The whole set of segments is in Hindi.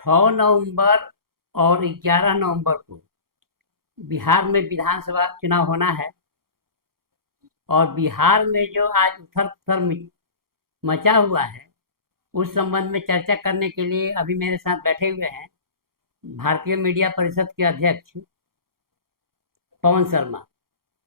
6 नवंबर और 11 नवंबर को बिहार में विधानसभा चुनाव होना है। और बिहार में जो आज उथल पुथल मचा हुआ है, उस संबंध में चर्चा करने के लिए अभी मेरे साथ बैठे हुए हैं भारतीय मीडिया परिषद के अध्यक्ष पवन शर्मा।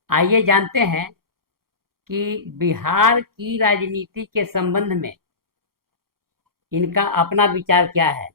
आइए जानते हैं कि बिहार की राजनीति के संबंध में इनका अपना विचार क्या है।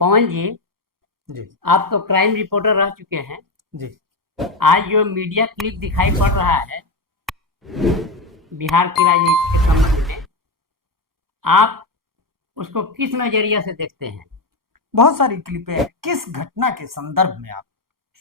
पवन जी, जी आप तो क्राइम रिपोर्टर रह चुके हैं। जी। आज जो मीडिया क्लिप दिखाई पड़ रहा है बिहार की राजनीति के संबंध में, आप उसको किस नजरिया से देखते हैं? बहुत सारी क्लिपें हैं। किस घटना के संदर्भ में आप?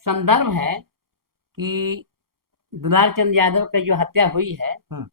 संदर्भ है कि दुलार चंद यादव की जो हत्या हुई है, हम्म,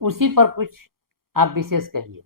उसी पर कुछ आप विशेष कहिए।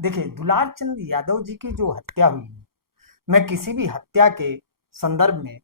देखिए, दुलार चंद यादव जी की जो हत्या हुई है, मैं किसी भी हत्या के संदर्भ में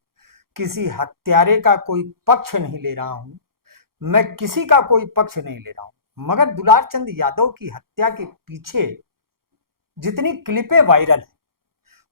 किसी हत्यारे का कोई पक्ष नहीं ले रहा हूं। मैं किसी का कोई पक्ष नहीं ले रहा हूं, मगर दुलार चंद यादव की हत्या के पीछे जितनी क्लिपें वायरल हैं,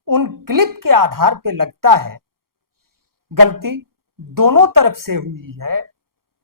उन क्लिप के आधार पे लगता है गलती दोनों तरफ से हुई है।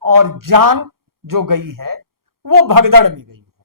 और जान जो गई है वो भगदड़ में गई है।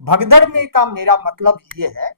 भगदड़ में का मेरा मतलब ये है,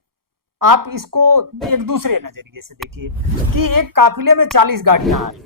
आप इसको एक दूसरे नजरिए से देखिए कि एक काफिले में 40 गाड़ियां आ रही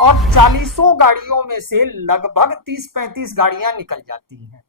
और 40 गाड़ियों में से लगभग 30-35 गाड़ियां निकल जाती हैं।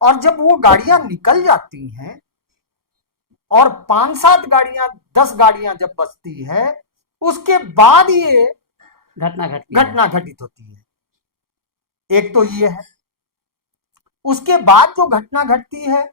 और जब वो गाड़ियां निकल जाती हैं और 5-7 गाड़ियां 10 गाड़ियां जब बचती है, उसके बाद ये घटना घटित होती है। एक तो ये है। उसके बाद जो घटना घटती है,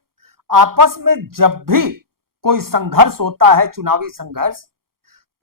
आपस में जब भी कोई संघर्ष होता है, चुनावी संघर्ष,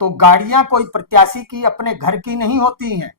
तो गाड़ियां कोई प्रत्याशी की अपने घर की नहीं होती हैं।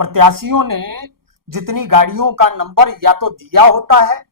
प्रत्याशियों ने जितनी गाड़ियों का नंबर या तो दिया होता है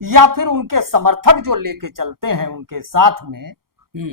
या फिर उनके समर्थक जो लेके चलते हैं उनके साथ में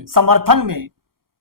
समर्थन में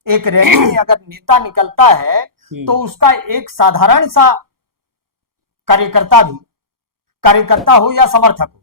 एक रैली में अगर नेता निकलता है तो उसका एक साधारण सा कार्यकर्ता हो या समर्थक हो,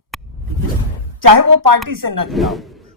चाहे वो पार्टी से न जुड़ा हो,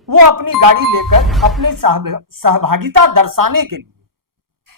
वो अपनी गाड़ी लेकर अपनी सहभागिता दर्शाने के लिए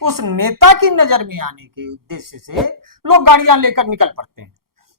उस नेता की नजर में आने के उद्देश्य से लोग गाड़ियां लेकर निकल पड़ते हैं।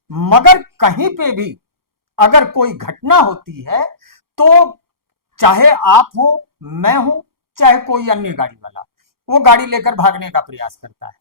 मगर कहीं पे भी अगर कोई घटना होती है तो चाहे आप हो, मैं हूं, चाहे कोई अन्य गाड़ी वाला, वो गाड़ी लेकर भागने का प्रयास करता है।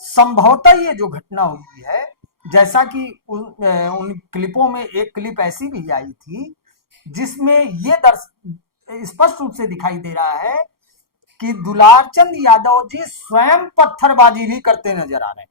संभवतः ये जो घटना हुई है, जैसा कि उन क्लिपों में एक क्लिप ऐसी भी आई थी जिसमें ये स्पष्ट रूप से दिखाई दे रहा है कि दुलारचंद यादव जी स्वयं पत्थरबाजी भी करते नजर आ रहे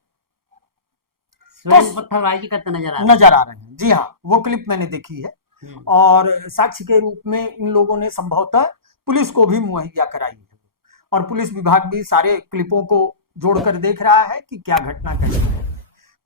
हैं। पत्थरबाजी करते नजर आ रहे हैं। जी हाँ, वो क्लिप मैंने देखी है और साक्ष्य के रूप में इन लोगों ने संभवतः पुलिस को भी मुहैया कराई है। और पुलिस विभाग भी सारे क्लिपों को जोड़कर देख रहा है कि क्या घटना कैसी है।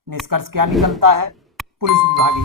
निष्कर्ष क्या निकलता है पुलिस विभाग ही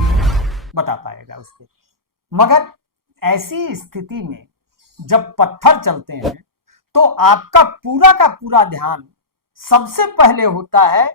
बता पाएगा उसके। मगर ऐसी स्थिति में जब पत्थर चलते हैं तो आपका पूरा का पूरा ध्यान सबसे पहले होता है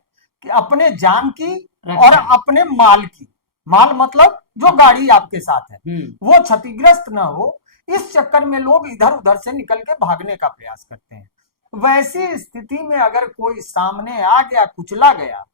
कि अपने जान की और अपने माल की। माल मतलब जो गाड़ी आपके साथ है वो क्षतिग्रस्त ना हो, इस चक्कर में लोग इधर उधर से निकल के भागने का प्रयास करते हैं। वैसी स्थिति में अगर कोई सामने आ गया, कुचला गया,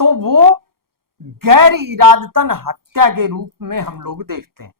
तो वो गैर इरादतन हत्या के रूप में हम लोग देखते हैं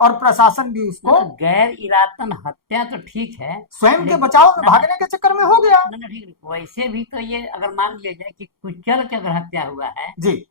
और प्रशासन भी उसको गैर इरादतन हत्या तो ठीक है, स्वयं के बचाव में भागने के चक्कर में हो गया। ठीक, वैसे भी तो ये अगर मान लिया जाए कि कुचल के अगर हत्या हुआ है जी,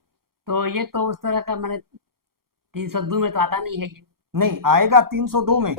तो ये तो उस तरह का मैंने 302 में तो आता नहीं है। ये नहीं आएगा 302 में।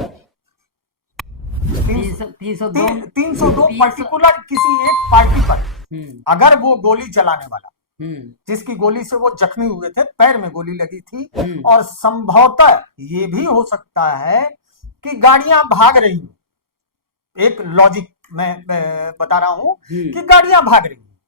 302 पर्टिकुलर किसी एक पार्टी पर अगर वो गोली चलाने वाला जिसकी गोली से वो जख्मी हुए थे, पैर में गोली लगी थी, और संभवतः ये भी हो सकता है कि गाड़ियां भाग रही, एक लॉजिक मैं बता रहा हूं कि गाड़ियां भाग रही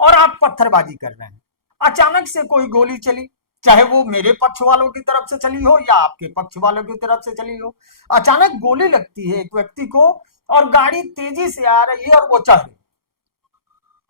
और आप पत्थरबाजी कर रहे हैं, अचानक से कोई गोली चली, चाहे वो मेरे पक्ष वालों की तरफ से चली हो या आपके पक्ष वालों की तरफ से चली हो, अचानक गोली लगती है एक व्यक्ति को और गाड़ी तेजी से आ रही है और वो चढ़,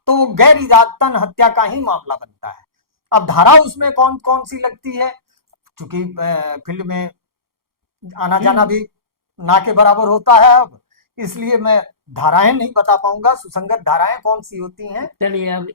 तो वो गैर इरादतन हत्या का ही मामला बनता है। अब धारा उसमें कौन कौन सी लगती है, क्योंकि फील्ड में आना जाना भी ना के बराबर होता है अब, इसलिए मैं धाराएं नहीं बता पाऊंगा। सुसंगत धाराएं कौन सी होती हैं? चलिए अब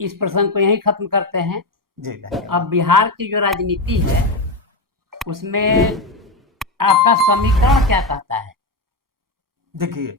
इस प्रसंग को यहीं खत्म करते हैं। जी अब धन्यवाद। बिहार की जो राजनीति है उसमें आपका समीकरण क्या कहता है? देखिए,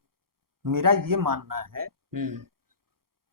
मेरा ये मानना है हम्म।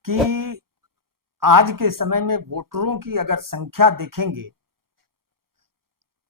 कि आज के समय में वोटरों की अगर संख्या देखेंगे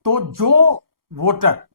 तो जो वोटर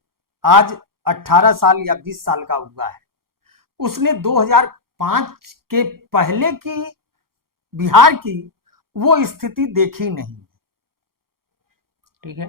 आज 18 साल या 20 साल का हुआ है, उसने 2005 के पहले की बिहार की वो स्थिति देखी नहीं। ठीक है।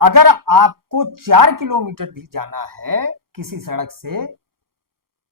अगर आपको 4 किलोमीटर भी जाना है किसी सड़क से,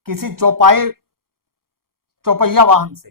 किसी चौपहिया वाहन से,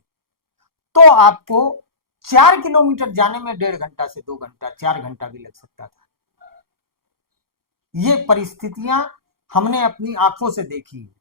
तो आपको 4 किलोमीटर जाने में 1.5 घंटा से 2 घंटा, 4 घंटा भी लग सकता था। ये परिस्थितियां हमने अपनी आंखों से देखी।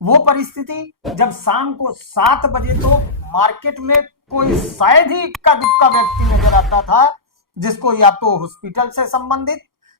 वो परिस्थिति जब शाम को 7 बजे तो मार्केट में कोई शायद ही इक्का दुक्का व्यक्ति नजर आता था जिसको या तो हॉस्पिटल से संबंधित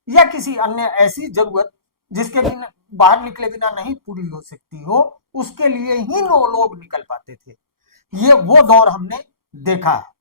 या किसी अन्य ऐसी जरूरत जिसके बिना बाहर निकले बिना नहीं पूरी हो सकती हो, उसके लिए ही लोग निकल पाते थे। ये वो दौर हमने देखा है।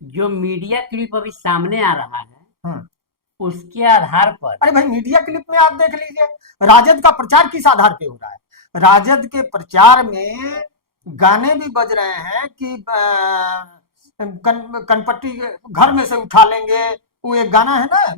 जो मीडिया क्लिप अभी सामने आ रहा है हम्म। उसके आधार पर अरे भाई, मीडिया क्लिप में आप देख लीजिए, राजद का प्रचार किस आधार पे हो रहा है? राजद के प्रचार में गाने भी बज रहे हैं कि कनपट्टी घर में से उठा लेंगे। वो एक गाना है ना,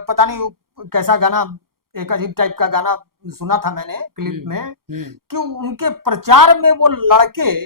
पता नहीं वो कैसा गाना, एक अजीब टाइप का गाना सुना था मैंने क्लिप में, कि उनके प्रचार में वो लड़के,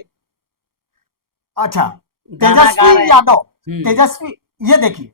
अच्छा, गाना गा तेजस्वी रहे यादव, हैं। तेजस्वी, ये देखिए,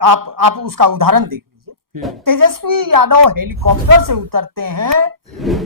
आप उसका उदाहरण देख लीजिए। तेजस्वी यादव हेलीकॉप्टर से उतरते हैं,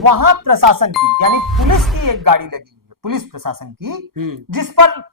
वहां प्रशासन की यानी पुलिस की एक गाड़ी लगी हुई है, पुलिस प्रशासन की, जिस पर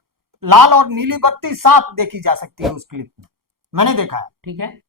लाल और नीली बत्ती साफ देखी जा सकती है उस क्लिप में, मैंने देखा है। ठीक है।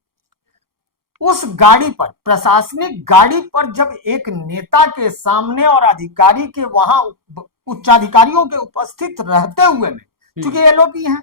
उस गाड़ी पर, प्रशासनिक गाड़ी पर, जब एक नेता के सामने और अधिकारी के वहां उच्चाधिकारियों के उपस्थित रहते हुए में, चूंकि एलओपी हैं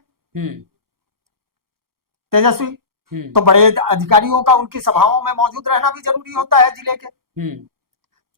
तेजस्वी, तो बड़े अधिकारियों का उनकी सभाओं में मौजूद रहना भी जरूरी होता है जिले के।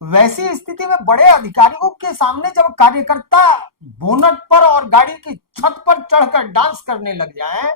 वैसी स्थिति में बड़े अधिकारियों के सामने जब कार्यकर्ता बोनट पर और गाड़ी की छत पर चढ़कर डांस करने लग जाएं,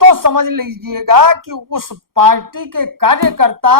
तो समझ लीजिएगा कि उस पार्टी के कार्यकर्ता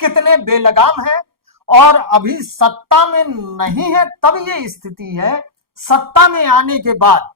कितने बेलगाम हैं। और अभी सत्ता में नहीं है तब ये स्थिति है, सत्ता में आने के बाद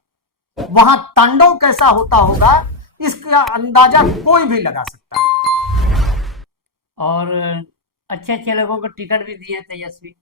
वहां तांडव कैसा होता होगा इसका अंदाजा कोई भी लगा सकता है। और अच्छे अच्छे लोगों को टिकट भी दिए तेजस्वी।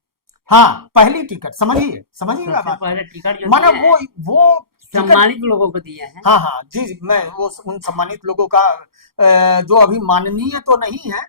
हाँ, पहली टिकट, समझिएगा सबसे बात, पहले टिकट जो माने दिए हैं वो सम्मानित लोगों को दिए हैं। हाँ हाँ जी जी, मैं वो उन सम्मानित लोगों का, जो अभी माननीय तो नहीं है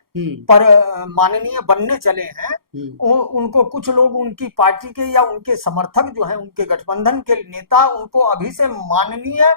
पर माननीय बनने चले हैं, उनको कुछ लोग उनकी पार्टी के या उनके समर्थक जो हैं, उनके गठबंधन के नेता, उनको अभी से माननीय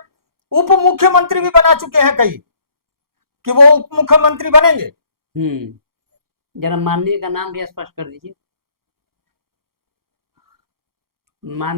उप मुख्यमंत्री भी बना चुके हैं कई, कि वो उप मुख्यमंत्री बनेंगे। जरा माननीय का नाम भी स्पष्ट कर दीजिए।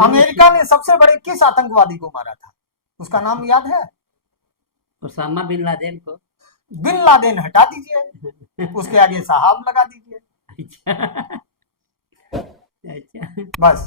अमेरिका ने सबसे बड़े किस आतंकवादी को मारा था, उसका नाम याद है? उसामा बिन लादेन को। बिन लादेन हटा दीजिए, उसके आगे साहब लगा दीजिए। अच्छा। बस।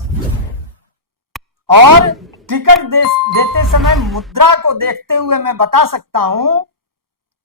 और टिकट देते समय मुद्रा को देखते हुए मैं बता सकता हूं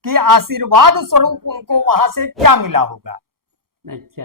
कि आशीर्वाद स्वरूप उनको वहां से क्या मिला होगा। अच्छा।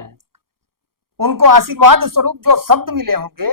उनको आशीर्वाद स्वरूप जो शब्द मिले होंगे,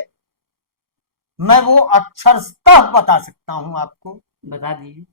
मैं वो अक्षरशः बता सकता हूं आपको। बता दीजिए।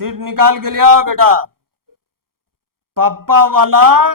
सीट निकाल के लिया बेटा, पापा वाला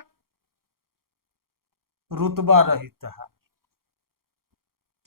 रुतबा रहित है।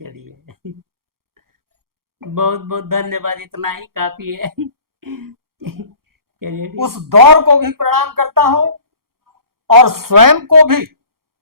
चलिए, बहुत बहुत धन्यवाद, इतना ही काफी है। चलिए। उस दौर को भी प्रणाम करता हूं और स्वयं को भी।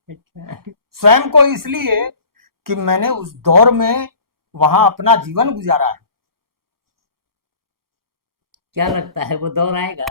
अच्छा। स्वयं को इसलिए कि मैंने उस दौर में वहां अपना जीवन गुजारा है। क्या लगता है वो दौर आएगा?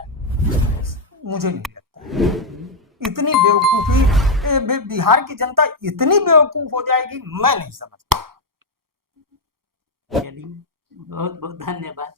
मुझे नहीं लगता इतनी बेवकूफी बिहार की जनता इतनी बेवकूफ हो जाएगी, मैं नहीं समझता। चलिए, बहुत बहुत धन्यवाद।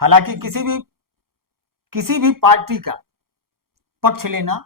हालांकि किसी भी पार्टी का पक्ष लेना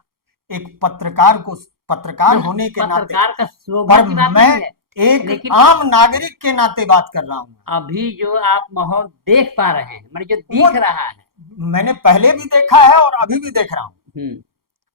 एक पत्रकार होने के नाते, पत्रकार का शोभा पर की बात मैं नहीं है, एक लेकिन आम नागरिक के नाते बात कर रहा हूँ। अभी जो आप माहौल देख पा रहे हैं, मतलब जो वो दिख रहा है, मैंने पहले भी देखा है और अभी भी देख रहा हूँ।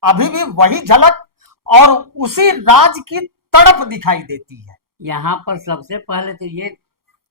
अभी भी वही झलक और उसी राज की तड़प दिखाई देती है। यहाँ पर सबसे पहले तो ये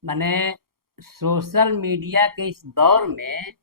माने सोशल मीडिया के इस दौर में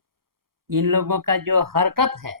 इन लोगों का जो हरकत है,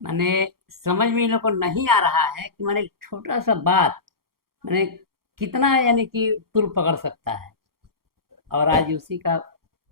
माने समझ में इन लोगों को नहीं आ रहा है कि माने छोटा सा बात माने कितना यानी कि तुल पकड़ सकता है। और आज उसी का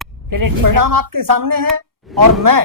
चलिए ठीक है। परिणाम आपके सामने है और मैं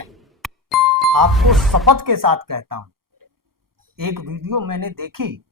आपको शपथ के साथ कहता हूं, एक वीडियो मैंने देखी,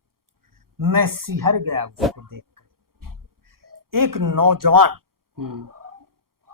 मैं सिहर गया उसको देखकर। एक नौजवान,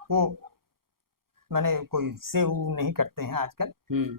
वो मैंने कोई सेव नहीं करते हैं आजकल,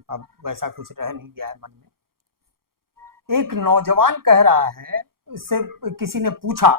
अब वैसा कुछ रह नहीं गया है मन में। एक नौजवान कह रहा है, इससे किसी ने पूछा,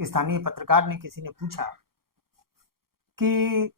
स्थानीय पत्रकार ने किसी ने पूछा कि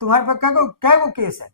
तुम्हारे पास क्या वो केस है,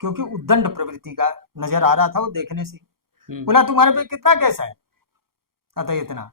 क्योंकि उद्दंड प्रवृत्ति का नजर आ रहा था वो देखने से। बोला तुम्हारे पे कितना केस है? अतः इतना।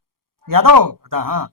यादव? अतः हाँ।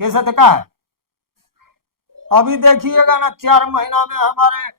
केस है तो क्या है? अभी देखिएगा ना, 4 महीना में हमारे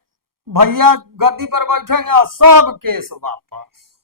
भैया गद्दी पर बैठेंगे और सब केस वापस।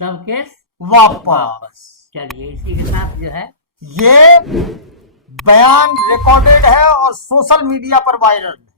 सब केस वापस। चलिए इसी के साथ जो है ये बयान रिकॉर्डेड है और सोशल मीडिया पर वायरल है,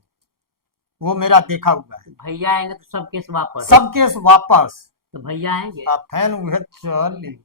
वो मेरा देखा हुआ है। भैया आएंगे तो सब केस वापस, सब केस वापस। तो भैया आएंगे आप फैन हुए चल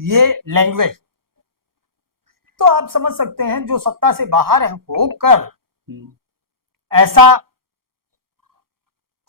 ये लैंग्वेज तो आप समझ सकते हैं, जो सत्ता से बाहर है होकर ऐसा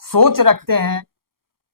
सोच रखते हैं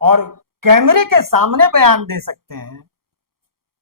और कैमरे के सामने बयान दे सकते हैं,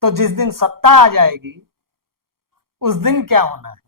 तो जिस दिन सत्ता आ जाएगी उस दिन क्या होना है।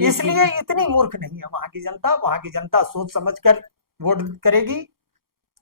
इसलिए इतनी मूर्ख नहीं है वहां की जनता। वहां की जनता सोच समझकर वोट करेगी।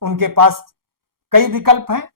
उनके पास कई विकल्प हैं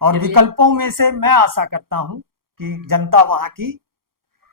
और विकल्पों में से मैं आशा करता हूं कि जनता वहां की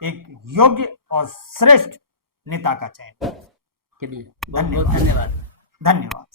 एक योग्य और श्रेष्ठ नेता का चयन। चलिए बहुत धन्यवाद। धन्यवाद।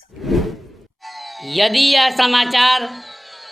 यदि यह समाचार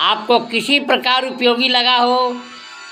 आपको किसी प्रकार उपयोगी लगा हो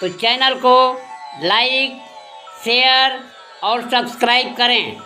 तो चैनल को लाइक, शेयर और सब्सक्राइब करें।